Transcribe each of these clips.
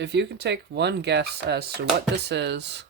if you can take one guess as to what this is,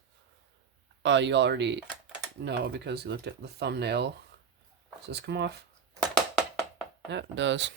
you already know because you looked at the thumbnail. Does this come off? Yeah, it does.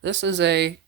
This is a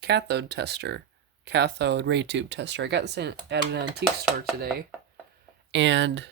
cathode tester, cathode ray tube tester. I got this at an antique store today, and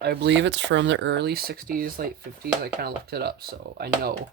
I believe it's from the early 60s, late 50s. I kind of looked it up, so I know.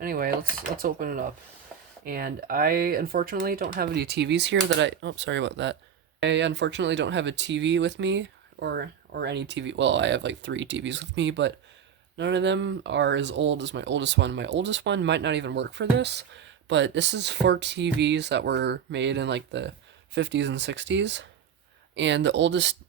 Anyway, let's open it up. And I unfortunately don't have any TVs here sorry about that. I unfortunately don't have a TV with me, or any TV. Well, I have like 3 TVs with me, but none of them are as old as my oldest one. My oldest one might not even work for this, but this is 4 TVs that were made in like the 50s and 60s. And the oldest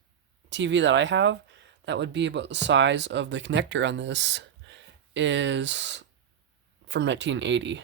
TV that I have, that would be about the size of the connector on this, is from 1980.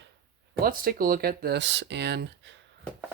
Let's take a look at this, and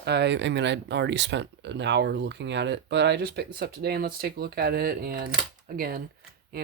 I mean, I already spent an hour looking at it, but I just picked this up today, and let's take a look at it, and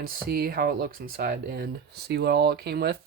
see how it looks inside, and see what all it came with.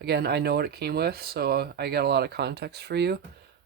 Again, I know what it came with, so I got a lot of context for you,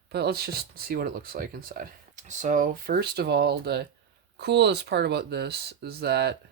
but let's just see what it looks like inside. So, first of all, the coolest part about this is that,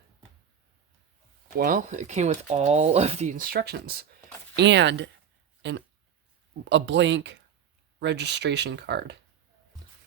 well, it came with all of the instructions, and a blank registration card.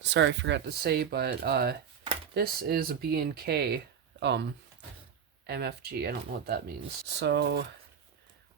Sorry, I forgot to say, but this is a B&K MFG. I don't know what that means. So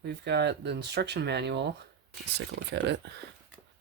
we've got the instruction manual. Let's take a look at it.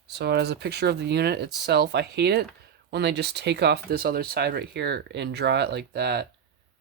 So it has a picture of the unit itself. I hate it when they just take off this other side right here and draw it like that.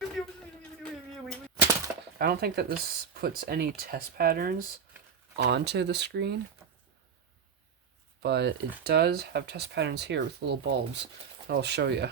I don't think that this puts any test patterns onto the screen, but it does have test patterns here with little bulbs. I'll show you.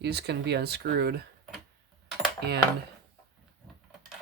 These can be unscrewed, and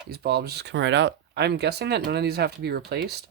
these bulbs just come right out. I'm guessing that none of these have to be replaced,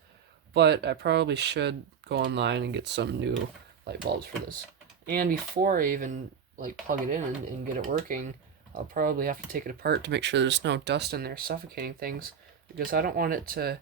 but I probably should go online and get some new light bulbs for this. And before I even plug it in and get it working, I'll probably have to take it apart to make sure there's no dust in there suffocating things, because I don't want it to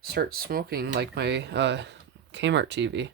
start smoking like my Kmart TV.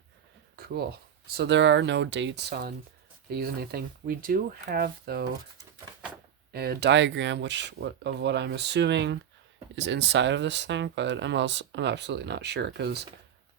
Cool. So there are no dates on these, anything. We do have, though, a diagram of what I'm assuming is inside of this thing, but I'm absolutely not sure, because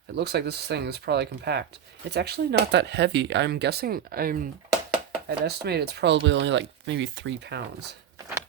it looks like this thing is probably compact. It's actually not that heavy. I'd estimate it's probably only like maybe 3 pounds.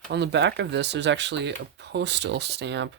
On the back of this, there's actually a postal stamp,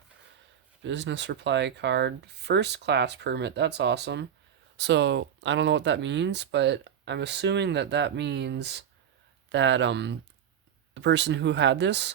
business reply card, first class permit. That's awesome. So I don't know what that means, but I'm assuming that means that the person who had this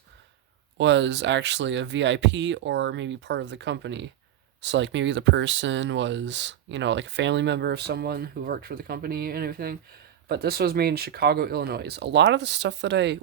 was actually a VIP or maybe part of the company. So like maybe the person was, like a family member of someone who worked for the company and everything. But this was made in Chicago, Illinois. A lot of the stuff that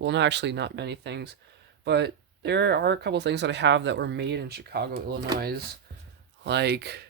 not many things, but there are a couple things that I have that were made in Chicago, Illinois. Like,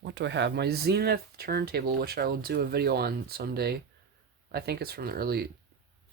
what do I have? My Zenith turntable, which I will do a video on someday. I think it's from the early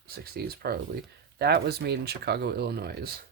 60s, probably. That was made in Chicago, Illinois.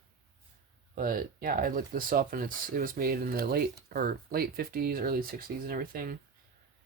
But yeah, I looked this up, and it was made in the late 50s, early 60s, and everything.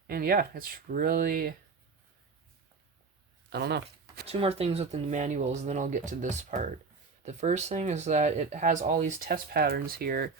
And yeah, it's really, I don't know. 2 more things within the manuals, and then I'll get to this part. The first thing is that it has all these test patterns here.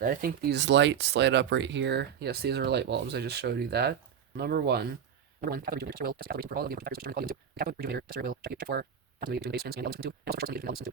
I think these lights light up right here. Yes, these are light bulbs. I just showed you that. Number one, cathode rejuvenator will test cathode for all of the factors determine quality. Cathode rejuvenator tester will check for cathode doing base and elements into, and also for something elements into.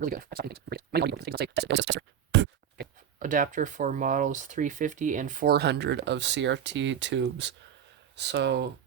Really good. That's something great. My audio things say tester. Okay. Adapter for models 350 and 400 of CRT tubes. So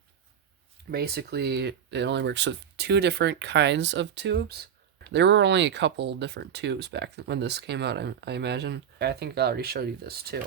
basically, it only works with 2 different kinds of tubes. There were only a couple different tubes back when this came out, I imagine. I think I already showed you this too.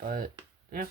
But, yeah.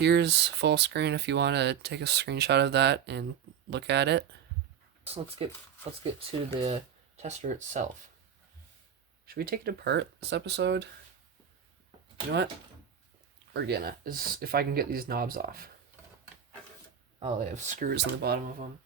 Here's full screen if you want to take a screenshot of that and look at it. So let's get to the tester itself. Should we take it apart this episode? You know what? We're gonna. If I can get these knobs off. Oh, they have screws in the bottom of them.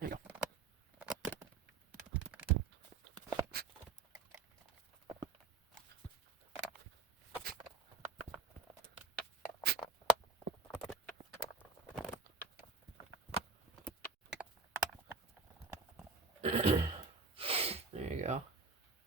There you go.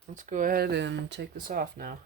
let's go ahead and take this off now.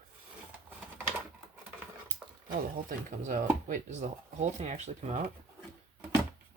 Oh, the whole thing comes out. Wait, does the whole thing actually come out?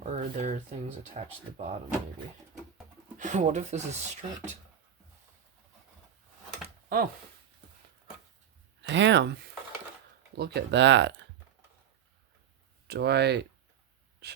Or are there things attached to the bottom, maybe? What if this is stripped? Oh. Damn. Look at that. Should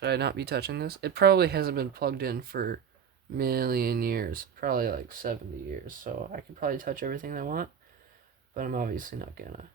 I not be touching this? It probably hasn't been plugged in for a million years. Probably like 70 years. So I can probably touch everything I want. But I'm obviously not gonna.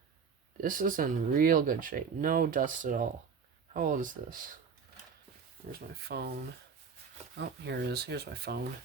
This is in real good shape. No dust at all. How old is this? Where's my phone? Oh, here it is. Here's my phone.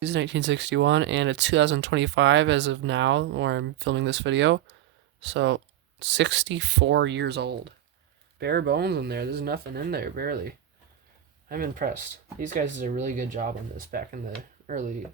This is 1961, and it's 2025 as of now, where I'm filming this video. So, 64 years old. Bare bones in there. There's nothing in there, barely. I'm impressed. These guys did a really good job on this back in the early...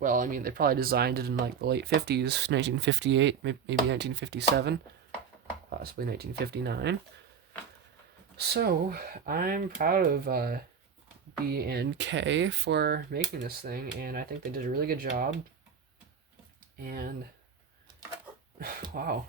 Well, I mean, they probably designed it in like the late 50s, 1958, maybe 1957, possibly 1959. So, I'm proud of B and K for making this thing, and I think they did a really good job. And wow,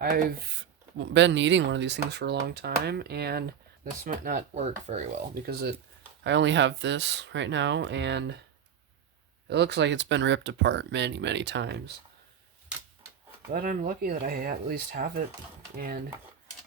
I've been needing one of these things for a long time, and this might not work very well because I only have this right now, and it looks like it's been ripped apart many times. But I'm lucky that I at least have it, and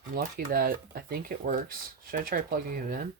I'm lucky that I think it works. Should I try plugging it in?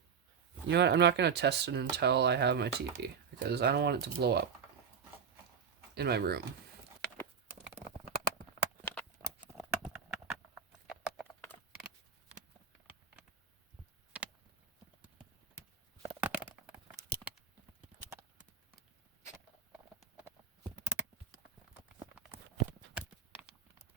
You know what? I'm not going to test it until I have my TV, because I don't want it to blow up in my room.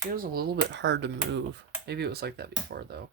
Feels a little bit hard to move. Maybe it was like that before, though.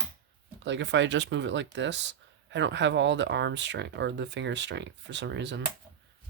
Like, if I just move it like this, I don't have all the arm strength, or the finger strength, for some reason.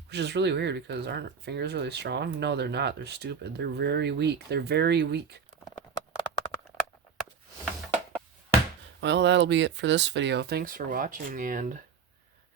Which is really weird, because aren't fingers really strong? No, they're not. They're stupid. They're very weak. They're very weak. Well, that'll be it for this video. Thanks for watching, and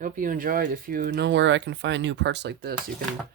I hope you enjoyed. If you know where I can find new parts like this, you can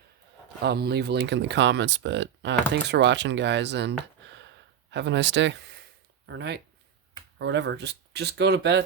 leave a link in the comments. But thanks for watching, guys, and have a nice day, or night, or whatever. Just go to bed.